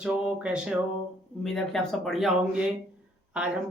बच्चों, कैसे हो? उम्मीद है कि आप सब बढ़िया होंगे। आज हम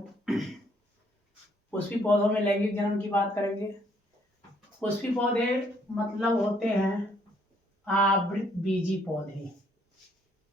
पुष्पी पौधों में लैंगिक जनन की बात करेंगे। पुष्पी पौधे मतलब होते हैं आवृतबीजी पौधे।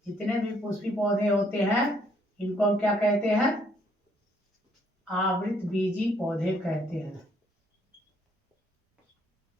जितने भी पुष्पी पौधे होते हैं इनको हम क्या कहते हैं? आवृतबीजी पौधे कहते हैं।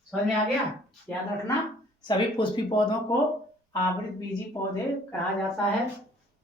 समझ में आ गया? याद रखना, सभी पुष्पी पौधों को आवृतबीजी पौधे कहा जाता है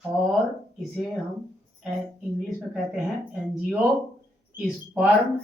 और इसे हम इंग्लिश में कहते हैं एंजियोस्पर्म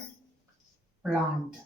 प्लांट।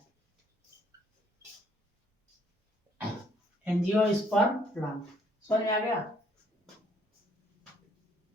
एंजियोस्पर्म प्लांट समझ में आ गया?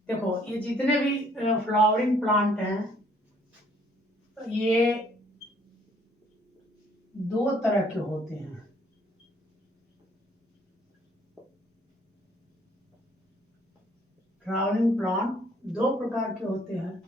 देखो, ये जितने भी फ्लावरिंग प्लांट हैं ये दो तरह के होते हैं। फ्लावरिंग प्लांट दो प्रकार के होते हैं।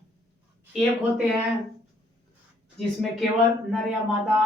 एक होते हैं जिसमें केवल नर या मादा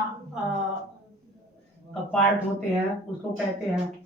पार्ट होते हैं, उसको कहते हैं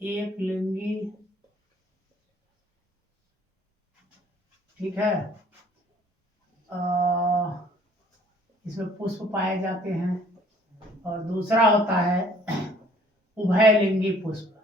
एक लिंगी। ठीक है, इसमें पुष्प पाए जाते हैं। और दूसरा होता है उभयलिंगी पुष्प।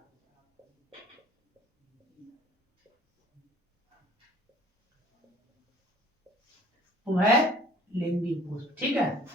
उभयलिंगी पुष्प, ठीक है।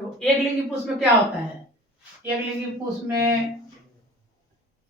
तो एक लिंगी पुष्प में क्या होता है? एक लिंगी पुष्प में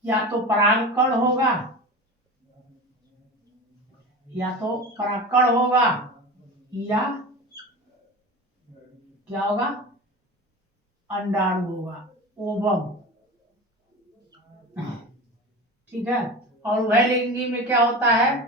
या तो परागकण होगा या क्या होगा? अंडाणु होगा, ओवम। ठीक है। और उभयलिंगी में क्या होता है?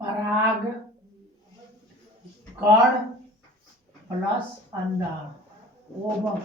पराग कण प्लस अंडाणु, ओवम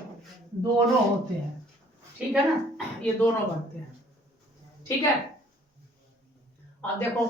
दोनों होते हैं। ठीक है ना, ये दोनों बनते हैं। ठीक है। अब देखो,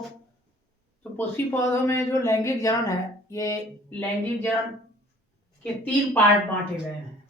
तो पुष्पी पौधों में जो लैंगिक जनन है, ये लैंगिक जनन के 3 पार्ट बांटे गए हैं।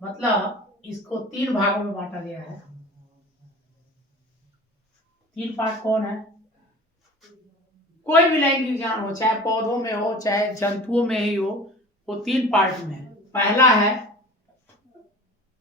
मतलब इसको 3 भागों में बांटा गया है। 3 पार्ट कौन है? कोई भी लैंगिक जनन हो, चाहे पौधों में हो चाहे जंतुओं में ही हो, वो 3 पार्ट में है। पहला है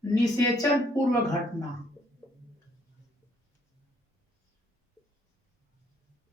निषेचन पूर्व घटना।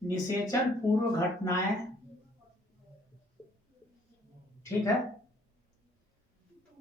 निषेचन पूर्व घटनाएं, ठीक है,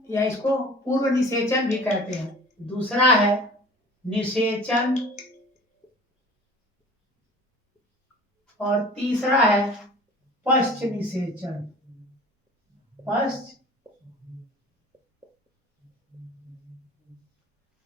या इसको पूर्व निषेचन भी कहते हैं। दूसरा है निषेचन और तीसरा है पश्च निषेचन। पश्च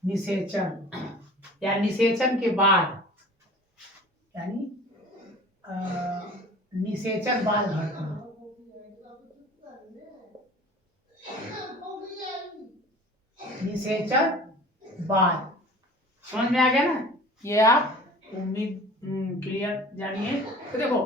निषेचन या निषेचन के बाद, यानी निषेचन बाद घटना। निषेचन बाद, समझ में आ गया ना? ये आप उम्मीद क्लियर जानिए। तो देखो,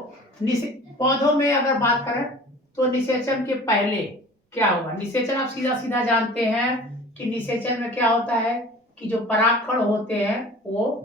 पौधों में अगर बात करें तो निषेचन के पहले क्या होगा? निषेचन आप सीधा सीधा जानते हैं कि निषेचन में क्या होता है कि जो परागकण होते हैं वो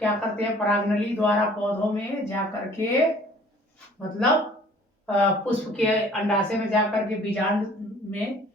क्या करते हैं? परागनली द्वारा पौधों में जाकर के, मतलब पुष्प के अंडाशय में जाकर के बीजांड में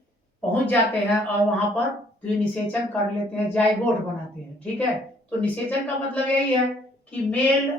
पहुंच जाते हैं और वहां पर द्विनिषेचन कर लेते हैं, जाइगोट बनाते हैं। ठीक है। तो निषेचन का मतलब यही है कि male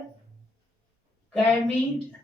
gamete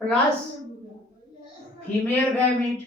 plus female gamete.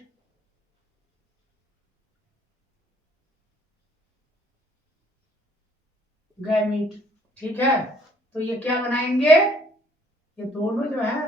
ठीक है। तो ये क्या बनाएंगे? ये दोनों जो है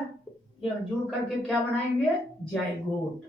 ये जुड़ करके क्या बनाएंगे? जाइगोट।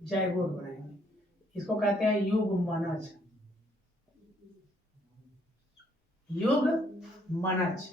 जाइगोट बनाएंगे, इसको कहते हैं युग्मनज। युग्मनज,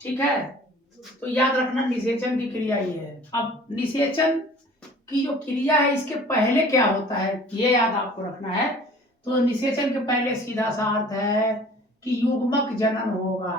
ठीक है। तो याद रखना, निषेचन की क्रिया ये है। अब निषेचन की जो क्रिया है इसके पहले क्या होता है ये याद आपको रखना है। तो निषेचन के पहले सीधा सा अर्थ है कि युग्मक जनन होगा।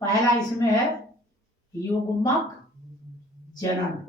पहला इसमें है युग्मक जनन।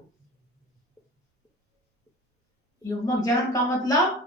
युग्मक जनन का मतलब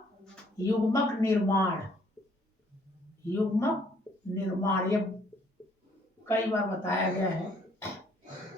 युग्मक निर्माण, युग्मक निर्माण, ये कई बार बताया गया है।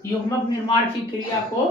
युग्मक निर्माण की क्रिया को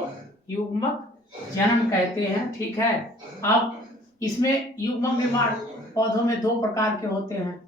युग्मक जनन कहते हैं, ठीक है। अब इसमें युग्मक निर्माण पौधों में दो प्रकार के होते हैं।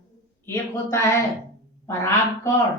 एक होता है परागकण,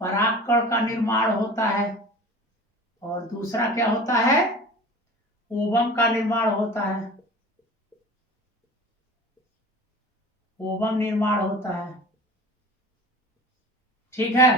परागकण का निर्माण होता है, और दूसरा क्या होता है, ओवम का निर्माण होता है, ओवम निर्माण होता है, ठीक है।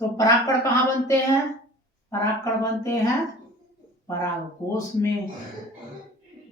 तो परागकण कहाँ बनते हैं, परागकण बनते हैं परागकोश में।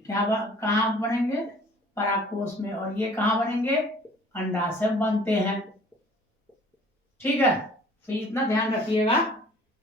कहाँ बनेंगे, परागकोश में, और ये कहाँ बनेंगे, अंडाशय में बनते हैं, ठीक है। तो इतना ध्यान रखिएगा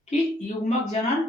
कि युग्मक जनन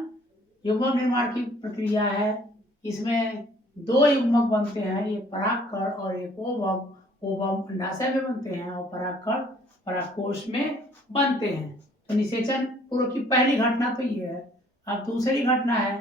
युग्मक निर्माण की प्रक्रिया है। इसमें दो युग्मक बनते हैं, ये परागकण और एक ओवम। ओवम अंडाशय में बनते हैं और परागकण परागकोश में बनते हैं। तो निषेचन पूर्व की पहली घटना तो ये है। अब दूसरी घटना है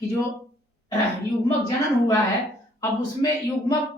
कि जो युग्मक जनन हुआ है, अब उसमें युग्मक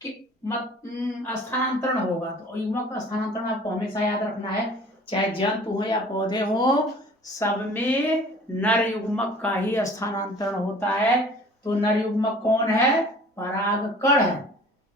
के स्थानांतरण होगा। तो युग्मक का स्थानांतरण आपको हमेशा याद रखना है, चाहे जंतु हो या पौधे हो, सब में नर युग्मक का ही स्थानांतरण होता है। तो नर युग्मक कौन है, परागकण है।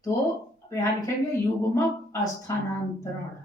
तो यहाँ लिखेंगे युग्मक स्थानांतरण।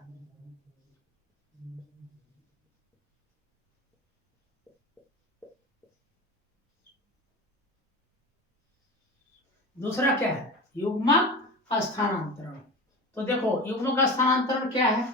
दूसरा क्या है, युग्मक स्थानांतरण। तो देखो युग्मक स्थानांतरण क्या है,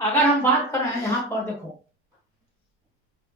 अगर हम बात कर रहे हैं यहाँ पर, देखो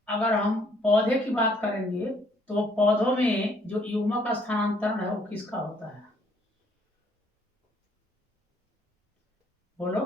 अगर हम पौधे की बात करेंगे तो पौधों में जो युग्मक स्थानांतरण है वो किसका होता है, बोलो।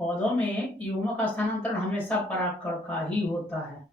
पौधों में युग्मक स्थानांतरण हमेशा परागकण का ही होता है,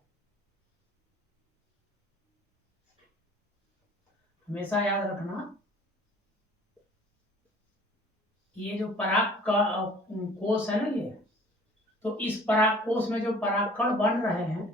हमेशा याद रखना। ये जो पराग का कोश है ना, ये तो इस पराग कोश में जो परागकण बन रहे हैं,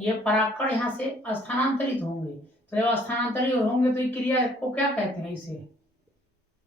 ये परागकण यहाँ से स्थानांतरित होंगे। तो जब स्थानांतरित होंगे तो ये क्रिया को क्या कहते हैं,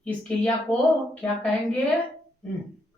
इस क्रिया को क्या कहेंगे,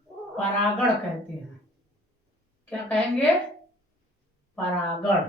परागण कहते हैं। क्या कहेंगे, परागण।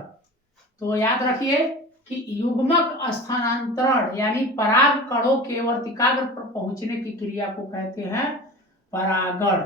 तो याद रखिए कि युग्मक स्थानांतरण यानी पराग कणों के वर्तिकाग्र पर पहुंचने की क्रिया को कहते हैं परागण।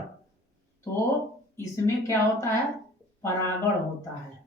तो इसमें क्या होता है, परागण होता है,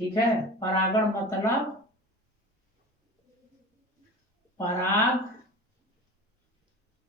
ठीक है। परागण मतलब पराग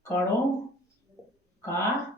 कणों का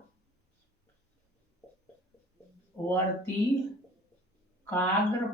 वर्तिकाग्र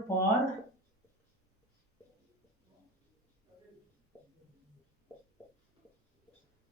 पर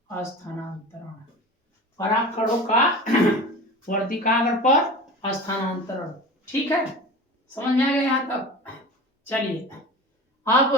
स्थानांतरण, पराग कणों का वर्तिकाग्र पर स्थानांतरण, ठीक है। समझ में आ गया यहाँ तक। चलिए अब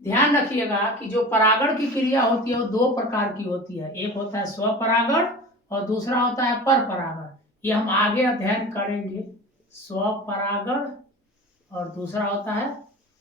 ध्यान रखिएगा कि जो परागण की क्रिया होती है वो दो प्रकार की होती है, एक होता है स्वपरागण और दूसरा होता है परपरागण। ये हम आगे अध्ययन करेंगे, स्वपरागण और दूसरा होता है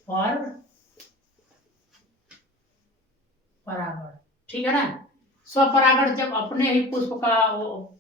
परपरागण, ठीक है ना। स्वपरागण जब अपने ही पुष्प का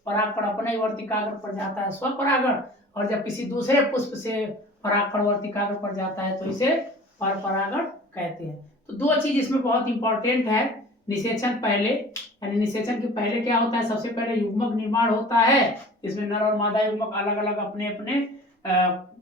परागकण अपने ही वर्तिकाग्र पर जाता है स्वपरागण, और जब किसी दूसरे पुष्प से परागकण वर्तिकाग्र पर जाता है तो इसे परपरागण कहते हैं। तो दो चीज इसमें बहुत इंपॉर्टेंट है। निषेचन पहले, यानी निषेचन के पहले क्या होता है, सबसे पहले युग्मक निर्माण होता है। इसमें नर और मादा युग्मक अलग अलग अपने अपने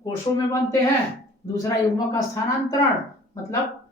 कोशों में बनते हैं। दूसरा युग्मक का स्थानांतरण, मतलब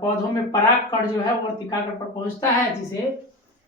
पौधों में परागकण जो है वर्तिकाग्र पर पहुंचता है, जिसे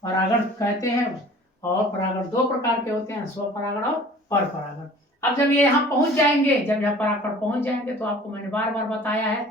परागण कहते हैं। और परागण दो प्रकार के होते हैं, स्वपरागण और परपरागण। अब जब ये यहाँ पहुंच जाएंगे, जब यहाँ परागकण पहुंच जाएंगे, तो आपको मैंने बार बार बताया है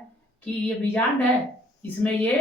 कि ये बीजांड है, इसमें ये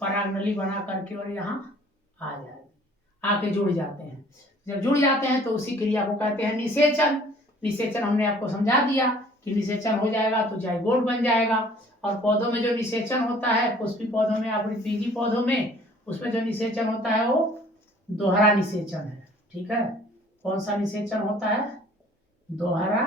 परागनली बना करके और यहाँ आ जाए, आके जुड़ जाते हैं। जब जुड़ जाते हैं तो उसी क्रिया को कहते हैं निषेचन। निषेचन हमने आपको समझा दिया कि निषेचन हो जाएगा तो जाइगोट बन जाएगा। और पौधों में जो निषेचन होता है, पुष्पी पौधों में, आवृतबीजी पौधों में, उसमें जो निषेचन होता है वो दोहरा निषेचन है, ठीक है। कौन सा निषेचन होता है, दोहरा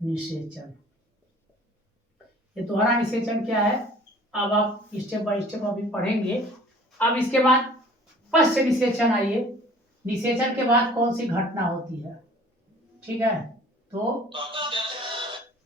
निषेचन। ये दोहरा निषेचन क्या है, अब आप स्टेप बाय स्टेप अभी पढ़ेंगे। अब इसके बाद पश्च निषेचन आइए। निषेचन के बाद कौन सी घटना होती है, ठीक है, तो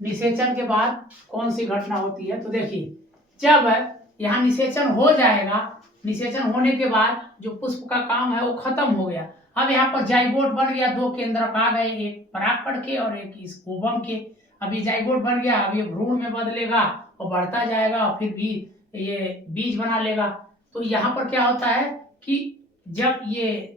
निषेचन के बाद कौन सी घटना होती है, तो देखिए जब यहाँ निषेचन हो जाएगा, निषेचन होने के बाद जो पुष्प का काम है वो खत्म हो गया। अब यहाँ पर जाइगोट बन गया, दो केंद्रक आ गए, एक परागकण के और एक इस ओवम के। अभी जाइगोट बन गया, अब ये भ्रूण में बदलेगा और बढ़ता जाएगा, फिर भी ये बीज बना लेगा। तो यहाँ पर क्या होता है कि जब ये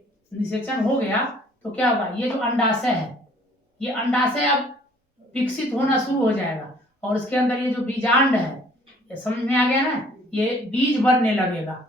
निषेचन हो गया तो क्या होगा, ये जो अंडाशय है, ये अंडाशय अब विकसित होना शुरू हो जाएगा और उसके अंदर ये जो बीजांड है, ये समझ में आ गया ना, ये बीज बनने लगेगा।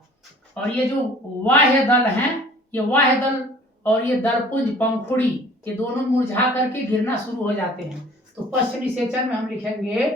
और ये जो बाह्य दल हैं, ये बाह्य दल और ये दलपुंज पंखुड़ी, ये दोनों मुरझा करके गिरना शुरू हो जाते हैं। तो पश्च निषेचन में हम लिखेंगे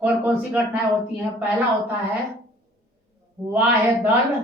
कौन कौन सी घटनाएं होती हैं। पहला होता है बाह्य दल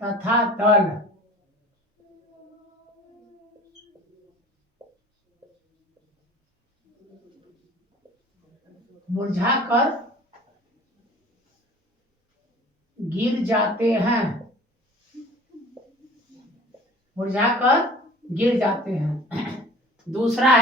तथा दल मुरझाकर गिर जाते हैं, मुरझाकर गिर जाते हैं। दूसरा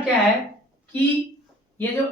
क्या है कि ये जो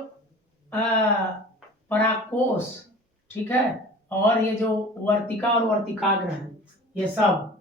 परागकोश, ठीक है, और ये जो वर्तिका और वर्तिकाग्र हैं, ये सब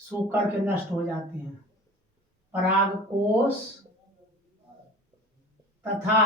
सूख करके नष्ट हो जाते हैं। परागकोश तथा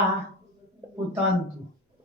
पुतंतु,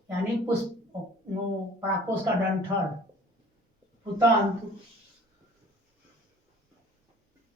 यानी पुष्प परागकोश का डंठल, पुतंतु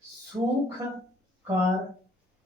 सूख कर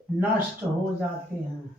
नष्ट हो जाते हैं,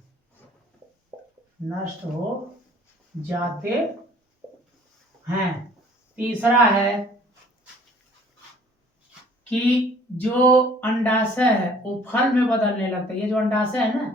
नष्ट हो जाते हैं। तीसरा है कि जो अंडाशय है वो फल में बदलने लगता है। ये जो अंडाशय है ना,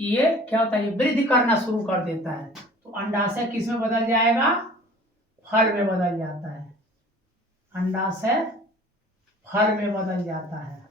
ये क्या होता है, ये वृद्धि करना शुरू कर देता है। तो अंडाशय किस में बदल जाएगा, फल में बदल जाता है। अंडाशय फल में बदल जाता है,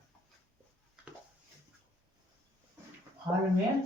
फल में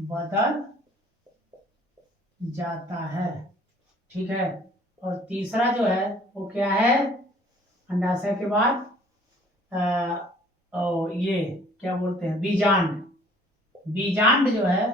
बदल जाता है, ठीक है। और तीसरा जो है वो क्या है, अंडाशय के बाद ये क्या बोलते हैं, बीजांड। बीजांड जो है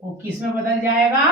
वो किस में बदल जाएगा,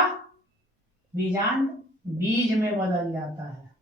बीजांड बीज में बदल जाता है।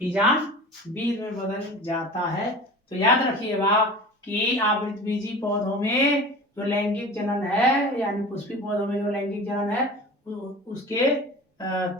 बीजांड बीज में बदल जाता है। तो याद रखिएगा कि आवृतबीजी पौधों में जो लैंगिक जनन है, यानी पुष्पी पौधों में जो लैंगिक जनन है, उसके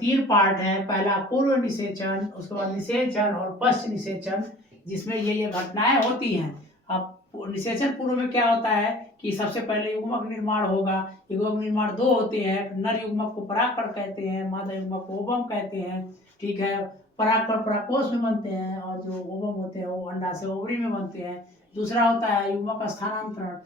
3 पार्ट हैं। पहला पूर्व निषेचन, उसके बाद निषेचन और पश्च निषेचन, जिसमें ये घटनाएं होती हैं। अब निषेचन पूर्व में क्या होता है कि सबसे पहले युग्मक निर्माण होगा। युग्मक निर्माण 2 होते हैं, नर युग्मक को परागकण कहते हैं, मादा युग्मक को ओवम कहते हैं, ठीक है। परागकण परागकोश में बनते हैं और जो ओवम होते हैं वो अंडाशय ओवरी में बनते हैं। दूसरा होता है युग्मक स्थानांतरण,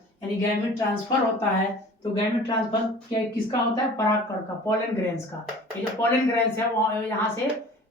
यानी गैमेट ट्रांसफर होता है। तो गैमेट ट्रांसफर किसका होता है, परागकण का, पोलन ग्रेन्स का। ये जो पोलन ग्रेन्स है वो यहाँ से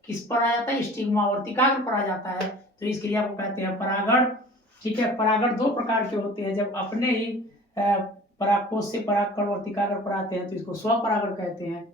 किस पर आ जाता है, स्टिग्मा वर्तिकाग्र पर आ जाता है। तो इस क्रिया को कहते हैं परागण, ठीक है। परागण 2 प्रकार के होते हैं, जब अपने ही परागकोश से परागकण वर्तिकाग्र पर आते हैं तो इसको स्वपरागण कहते हैं।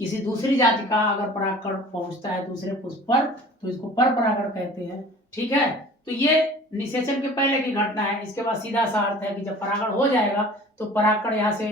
किसी दूसरी जाति का अगर परागकण पहुंचता है दूसरे पुष्प पर तो इसको पर परागण कहते हैं, ठीक है। तो ये निषेचन के पहले की घटना है। इसके बाद सीधा सा अर्थ है कि जब परागण हो जाएगा तो परागकण यहाँ से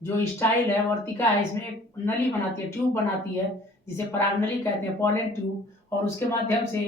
जो स्टाइल है, वर्तिका है, इसमें एक नली बनाती है, ट्यूब बनाती है, जिसे परागनली कहते हैं, पॉलन ट्यूब। और उसके माध्यम से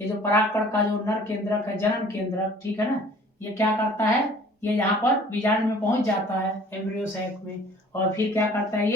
ये जो परागकण का जो नर केंद्रक है, जनन केंद्रक, ठीक है ना, ये क्या करता है, ये यहाँ पर बीजांड में पहुंच जाता है, एम्ब्रियो सैक में, और फिर क्या करता है,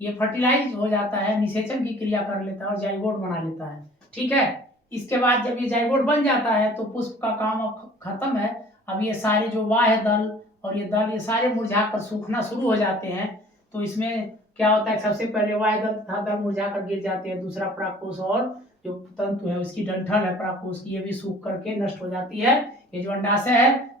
ये फर्टिलाइज हो जाता है, निषेचन की क्रिया कर लेता है और जाइगोट बना लेता है, ठीक है। इसके बाद जब ये जाइगोट बन जाता है तो पुष्प का काम अब खत्म है। अब ये सारे जो बाह्य दल और ये दल, ये सारे मुरझा कर सूखना शुरू हो जाते हैं। तो इसमें क्या होता है, सबसे पहले बाह्य दल तथा दल मुरझा कर गिर जाते हैं। दूसरा परागकोश और जो तंतु है उसकी डंठल है परागकोश की, ये भी सूख करके नष्ट हो जाती है। ये जो अंडाशय है,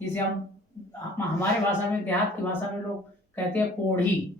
जिसे हम हमारे भाषा में, देहात की भाषा में लोग कहते हैं कोढ़ी,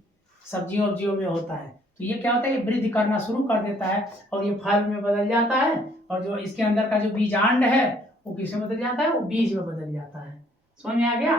सब्जियों वब्जियों में होता है। तो ये क्या होता है, ये वृद्धि करना शुरू कर देता है और ये फल में बदल जाता है और जो इसके अंदर का जो बीजांड है वो किस में बदल जाता है, वो बीज में बदल जाता है। समझ में आ गया।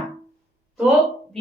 तो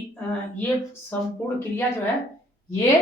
ये संपूर्ण क्रिया जो है ये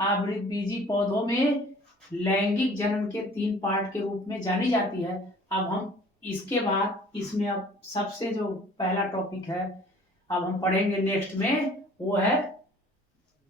आवृतबीजी पौधों में लैंगिक जनन के 3 पार्ट के रूप में जानी जाती है। अब हम इसके बाद इसमें अब सबसे जो पहला टॉपिक है अब हम पढ़ेंगे नेक्स्ट में, वो है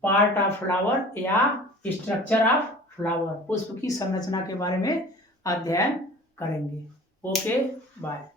पार्ट ऑफ फ्लावर या स्ट्रक्चर ऑफ फ्लावर, पुष्प की संरचना के बारे में अध्ययन करेंगे। Okay bye.